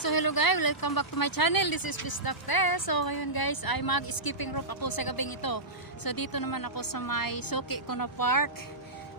So hello guys, welcome back to my channel. This is Miss Dafte. So ngayon guys ay mag-skipping rope ako sa gabing ito. So dito naman ako sa may Soki Kuna Park.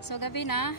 So gabi na,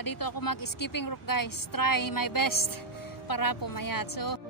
dito ako mag-skipping rope guys. Try my best para pumayat. So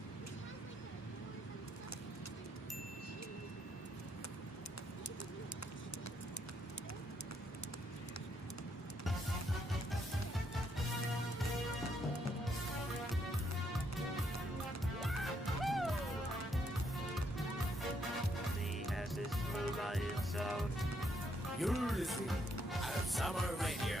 You're listening at Summer Radio.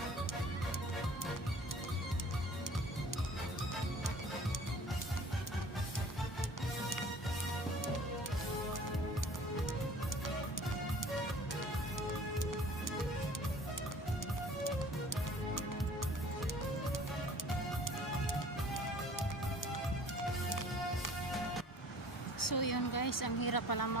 So yun guys, ang hirap pala ang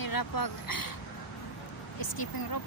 hirap pag skipping rope.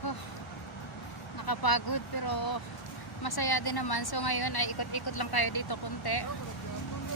Oh, nakapagod pero masaya din naman. So ngayon ay ikot-ikot lang tayo dito konti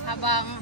habang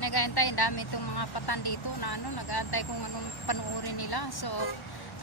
nag-aantay. Dami itong mga patan dito na nag-aantay kung anong panuorin nila. So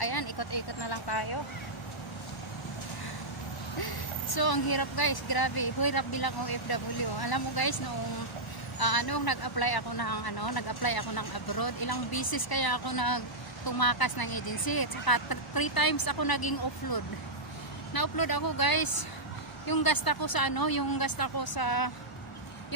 ayan, ikot-ikot na lang tayo. So ang hirap guys, grabe, hirap bilang OFW. Alam mo guys, noong nag-apply ako ng abroad. Ilang beses kaya ako tumakas ng agency. At saka 3 times ako naging offload. Na-offload ako guys. Yung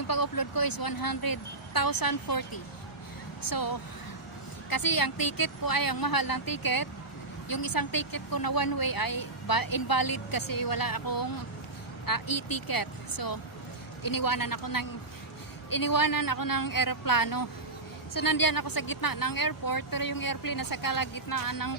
pag-offload ko is 100,040. So, kasi ang ticket ko ay ang mahal ng ticket. Yung isang ticket ko na one way ay invalid kasi wala akong e-ticket. So, iniwanan ako ng eroplano. So nandiyan ako sa gitna ng airport, pero yung airplane nasa kalagitnaan ng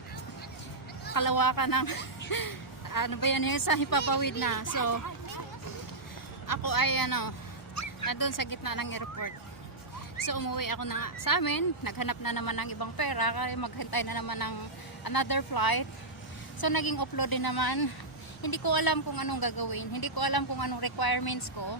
kalawakan ng sa hipapawid na. So ako ay nandun sa gitna ng airport. So umuwi ako sa amin, naghanap na naman ng ibang pera kaya maghintay na naman ng another flight. So naging offload din naman. Hindi ko alam kung anong gagawin, hindi ko alam kung anong requirements ko.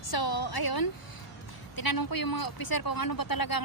So ayun, tinanong ko yung mga officer kung ano ba talaga ang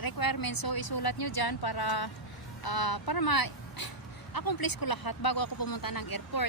requirements. So isulat nyo dyan para ma-accomplish ko lahat bago ako pumunta ng airport.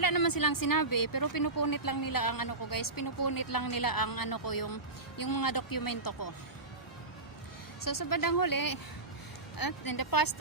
Wala naman silang sinabi, pero pinupunit lang nila ang pinupunit lang nila ang yung mga dokumento ko. So sa bandang huli, in the fast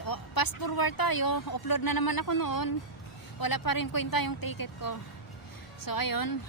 forward tayo, upload na naman ako noon. Wala pa rin kwenta yung ticket ko. So ayun,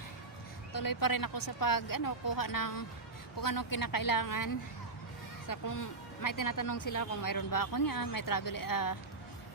tuloy pa rin ako sa kuha ng kung anong kinakailangan. So kung may tinatanong sila kung mayroon ba ako niyan, may travel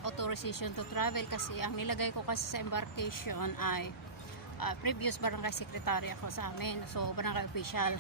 authorization to travel, kasi ang nilagay ko kasi sa embarkation ay previous barangay secretary ako sa amin. So barangay official.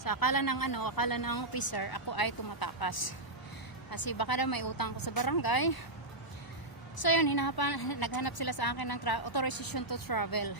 Sa akala ng officer, ako ay tumatakas. Kasi baka daw may utang ko sa barangay. So yun, naghanap sila sa akin ng authorization to travel.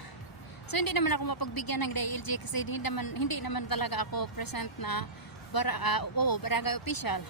So hindi naman ako mapagbigyan ng DILG kasi hindi naman talaga ako present na barangay official.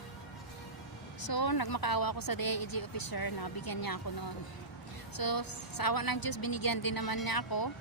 So nagmakaawa ako sa DILG officer na bigyan niya ako noon. So sa awa ng Diyos, binigyan din naman niya ako.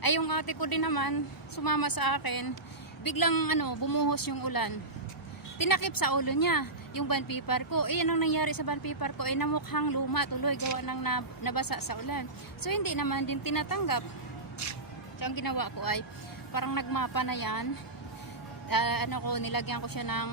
Ay yung ate ko din naman sumama sa akin. Biglang bumuhos yung ulan. Tinakip sa ulo niya yung van paper ko. Yan ang nangyari sa van paper ko, namukhang luma tuloy gawa ng nabasa sa ulan. So hindi naman din tinatanggap. So ang ginawa ko ay parang nagmapa na yan. Nilagyan ko siya ng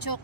chalk,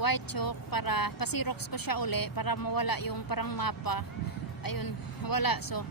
white chalk, para pasirox ko siya uli para mawala yung parang mapa. Ayun, wala. So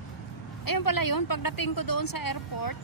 ayun pala yun, pagdating ko doon sa airport,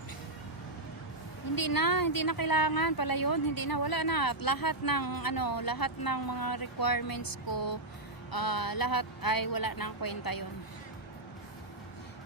hindi na kailangan pala yun, wala na. At lahat ng mga requirements ko, lahat ay wala nang kwenta yun.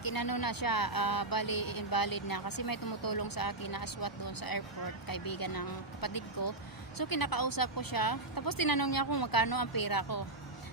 Kinano na siya, bali invalid na kasi may tumutulong sa akin na aswat doon sa airport, kaibigan ng kapatid ko. So kinakausap ko siya, tapos tinanong niya kung magkano ang pera ko.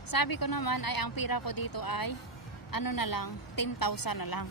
Sabi ko naman ay ang pera ko dito ay 10,000 na lang.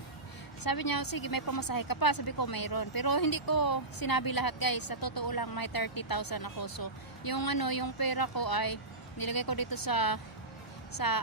Sabi niya, sige, may pamasahe ka pa. Sabi ko, mayroon. Pero hindi ko sinabi lahat, guys. Sa totoo lang, may 30,000 ako. So, yung pera ko ay nilagay ko dito sa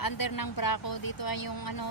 under ng bra ko. Dito ay yung 10.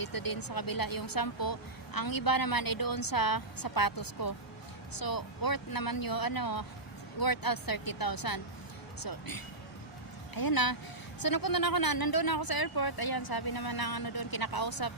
Dito din sa kabila yung 10. Ang iba naman ay doon sa sapatos ko. So, worth naman yung worth out 30,000. So, ayan na. So nagpunta na ako nandoon ako sa airport. Ayan, sabi naman ng doon, kinakausap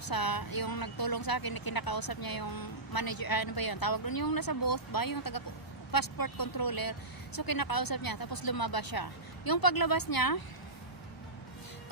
yung nagtulong sa akin, kinakausap niya yung manager, tawag doon yung nasa booth ba, yung taga passport controller. So kinakausap niya, tapos lumabas siya. Yung paglabas niya,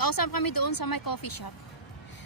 kausap kami doon sa may coffee shop.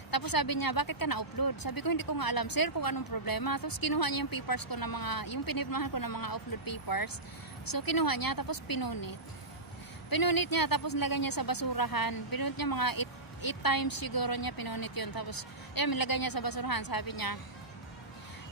Tapos sabi niya, bakit ka na-upload? Sabi ko, hindi ko nga alam, sir, kung anong problema. Tapos kinuha niya yung papers ko yung pinirmahan ko ng mga upload papers. So kinuha niya, tapos pinunit niya, tapos nilagay niya sa basurahan. Pinunit niya mga 8 times siguro niya pinunit yun. Tapos nilagay niya sa basurahan. Sabi niya,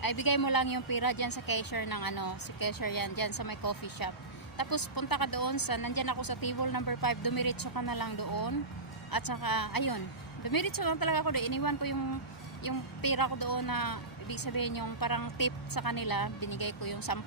ay bigay mo lang yung pera dyan sa cashier ng si cashier yan, dyan sa may coffee shop. Tapos punta ka doon nandyan ako sa table number 5, dumiretso ka na lang doon. At saka, ayun, dumiretso lang talaga ako doon. Iniwan ko yung pera ko doon na, ibig sabihin yung parang tip sa kanila, binigay ko yung 10,000.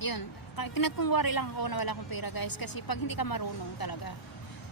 Yun, kinagkungwari lang ako na wala akong pera, guys, kasi pag hindi ka marunong talaga,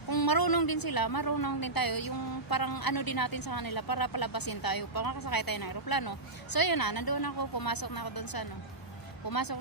kung marunong din sila, marunong din tayo, yung parang din natin sa kanila para palabasin tayo, para makasakay tayo ng aeroplano. So yun na, nandoon ako, pumasok na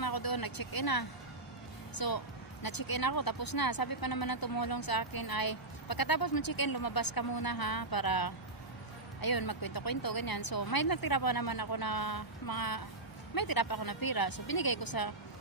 ako doon nag-check-in na. So na-check-in ako, tapos na, sabi pa naman ng tumulong sa akin ay, pagkatapos mo check-in, lumabas ka muna ha, para ayun, magkwento-kwento, ganyan. So may natira pa naman ako na may tira pa ako na pera. So binigay ko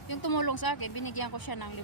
yung tumulong sa akin, binigyan ko siya ng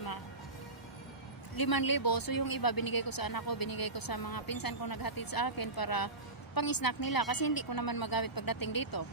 5,000. So yung iba binigay ko sa anak ko, binigay ko sa mga pinsan ko naghatid sa akin para pang-snack nila kasi hindi ko naman magamit pagdating dito.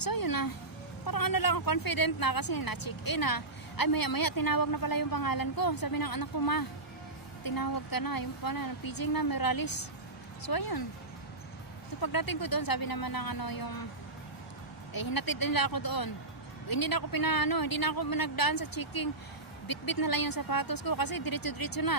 So yun na, parang lang, confident na kasi na-check-in na. Ay maya-maya tinawag na pala yung pangalan ko. Sabi ng anak ko, ma, tinawag ka na, yung Pijing na Meralis. So ayun. So pagdating ko doon, sabi naman ng hinatid nila ako doon. Hindi na ako nagdaan sa checking. Bit-bit na lang yung sapatos ko kasi diretso-diretso na.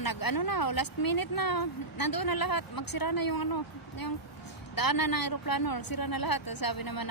Last minute na. Nandoon na lahat. Magsira na yung daanan ng aeroplano. Magsira na lahat. Sabi naman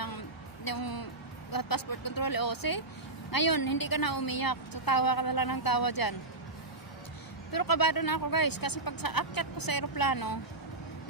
yung passport control, ngayon, hindi ka na umiyak. So, tawa ka na lang ng tawa dyan. Pero kabado na ako, guys. Kasi pag sa akyat ko sa aeroplano,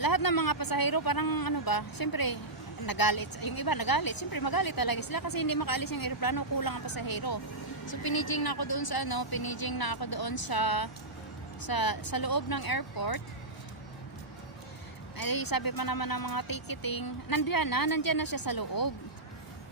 lahat ng mga pasahero parang siyempre, nagalit. Yung iba nagalit. Siyempre magalit talaga sila kasi hindi makaalis yung aeroplano, kulang ang pasahero. So pinijing na ako doon sa loob ng airport. Ay sabi pa naman ng mga ticketing, nandiyan na siya sa loob.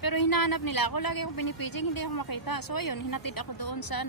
Pero hinahanap nila ako, lagi akong pinipijing, hindi ako makita. So ayun, hinatid ako doon sa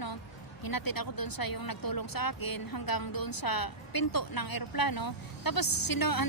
yung nagtulong sa akin hanggang doon sa pinto ng aeroplano. Tapos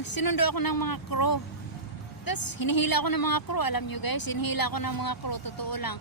sinundo ako ng mga crew. Tapos hinihila ako ng mga crew, alam nyo guys, hinihila ako ng mga crew, totoo lang.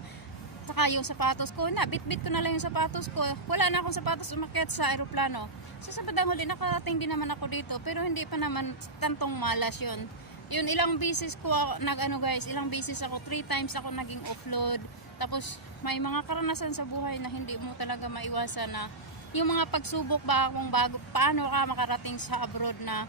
Saka yung sapatos ko, bit-bit ko na lang yung sapatos ko. Wala na akong sapatos umakyat sa aeroplano. So sa bandang huli, nakarating din naman ako dito, pero hindi pa naman tantong malas yun. yun ilang beses ko nag-ano guys, ilang beses ako, 3 times ako naging offload. Tapos may mga karanasan sa buhay na hindi mo talaga maiwasan na yung mga pagsubok ba kung bago paano ka makarating sa abroad na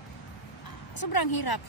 sobrang hirap.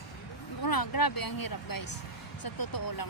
Grabe ang hirap guys. Sa totoo lang.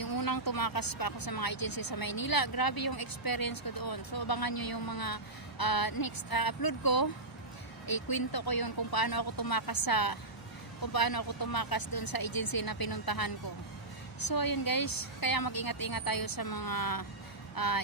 Yung unang tumakas pa ako sa mga agency sa Maynila, grabe yung experience ko doon. So abangan nyo yung mga next upload ko. Ikwento ko yun kung paano ako tumakas doon sa agency na pinuntahan ko. So ayun guys, kaya mag-ingat-ingat tayo sa mga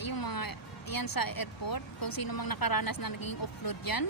yung mga yan sa airport, kung sino mang nakaranas na naging offload yan,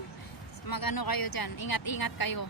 mag-ano kayo dyan, ingat-ingat kayo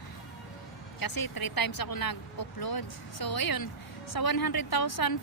kasi 3 times ako nag-upload. So ayun, sa 100,040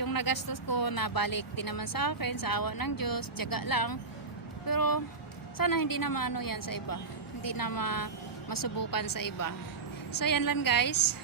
yung nagastos ko, na balik din naman sa akin, sa awa ng Diyos, tiyaga lang. Pero sana hindi na maano yan sa iba, hindi na masubukan sa iba. So yan lang guys.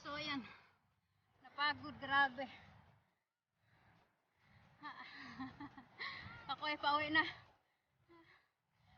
So ayan, napagod, grabe. Ako ay pauwi na.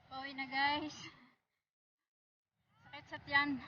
Pauwi na guys. Sakit sa tiyan.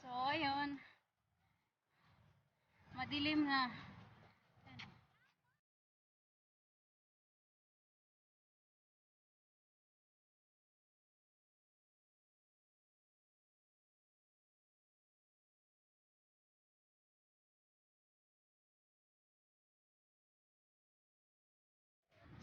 So ayun, madilim na.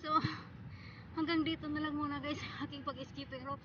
So hanggang dito na lang muna guys aking pag-skipping rope.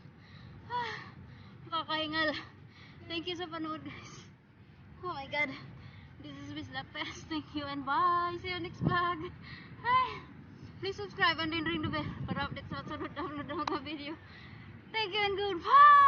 Nakakahingal. Thank you sa panood guys. Oh my god, this is Miss Lapes. Thank you and bye. See you next vlog. Ay, please subscribe and then ring the bell para update sa sunod upload ng mga video. Thank you and goodbye.